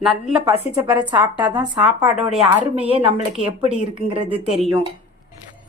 நல்ல பசிச்ச பிற சாப்பிட்டா தான் சாப்பாடோடைய அருமையே நம்மளுக்கு எப்படி இருக்குங்கிறது தெரியும்.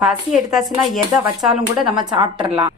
பசி எடுத்தாச்சுன்னா எதை வச்சாலும் கூட நம்ம சாப்பிட்றலாம்.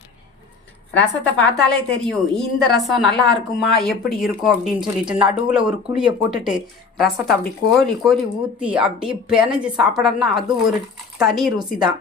ரசத்தை பார்த்தாலே தெரியும் இந்த ரசம் நல்லா இருக்குமா எப்படி இருக்கும் அப்படின்னு சொல்லிட்டு நடுவில் ஒரு குழியை போட்டுட்டு ரசத்தை அப்படி கோழி கோழி ஊற்றி அப்படியே பிணைஞ்சு சாப்பிடணும்னா அது ஒரு தனி ருசி தான்.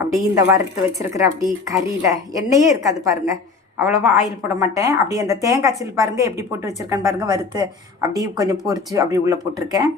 அப்படி இந்த வறுத்து வச்சுருக்கிற அப்படி கறியில் எண்ணெயே இருக்காது பாருங்கள், அவ்வளோவா ஆயில் போட மாட்டேன். அப்படி அந்த தேங்காய் சில் பாருங்கள் எப்படி போட்டு வச்சுருக்கேன்னு பாருங்கள், வறுத்து அப்படி கொஞ்சம் பொரிச்சு அப்படி உள்ளே போட்டிருக்கேன்.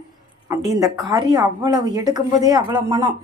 அப்படி இந்த கறி அவ்வளவு எடுக்கும்போதே அவ்வளோ மனம்.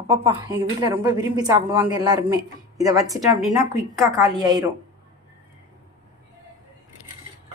அப்பப்பா எங்கள் வீட்டில் ரொம்ப விரும்பி சாப்பிடுவாங்க எல்லாருமே. இதை வச்சுட்டேன் அப்படின்னா குயிக்காக காலி ஆயிரும்.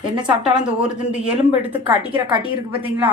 என்ன சாப்பிட்டாலும் அந்த ஒரு துண்டு எலும்பு எடுத்து கடிக்கிற கட்டி இருக்குது பார்த்தீங்களா,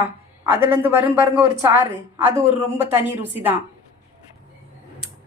அதுலேருந்து வரும் பாருங்க ஒரு சாறு, அது ஒரு ரொம்ப தனி ருசி தான்.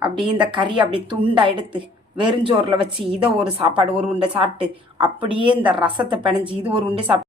அப்படி இந்த கறி அப்படி துண்டாக எடுத்து வெறுஞ்சோரில் வச்சு இதை ஒரு சாப்பாடு ஒரு உண்டை சாப்பிட்டு அப்படியே இந்த ரசத்தை பிணைஞ்சி இது ஒரு உண்டை சாப்பிட்டு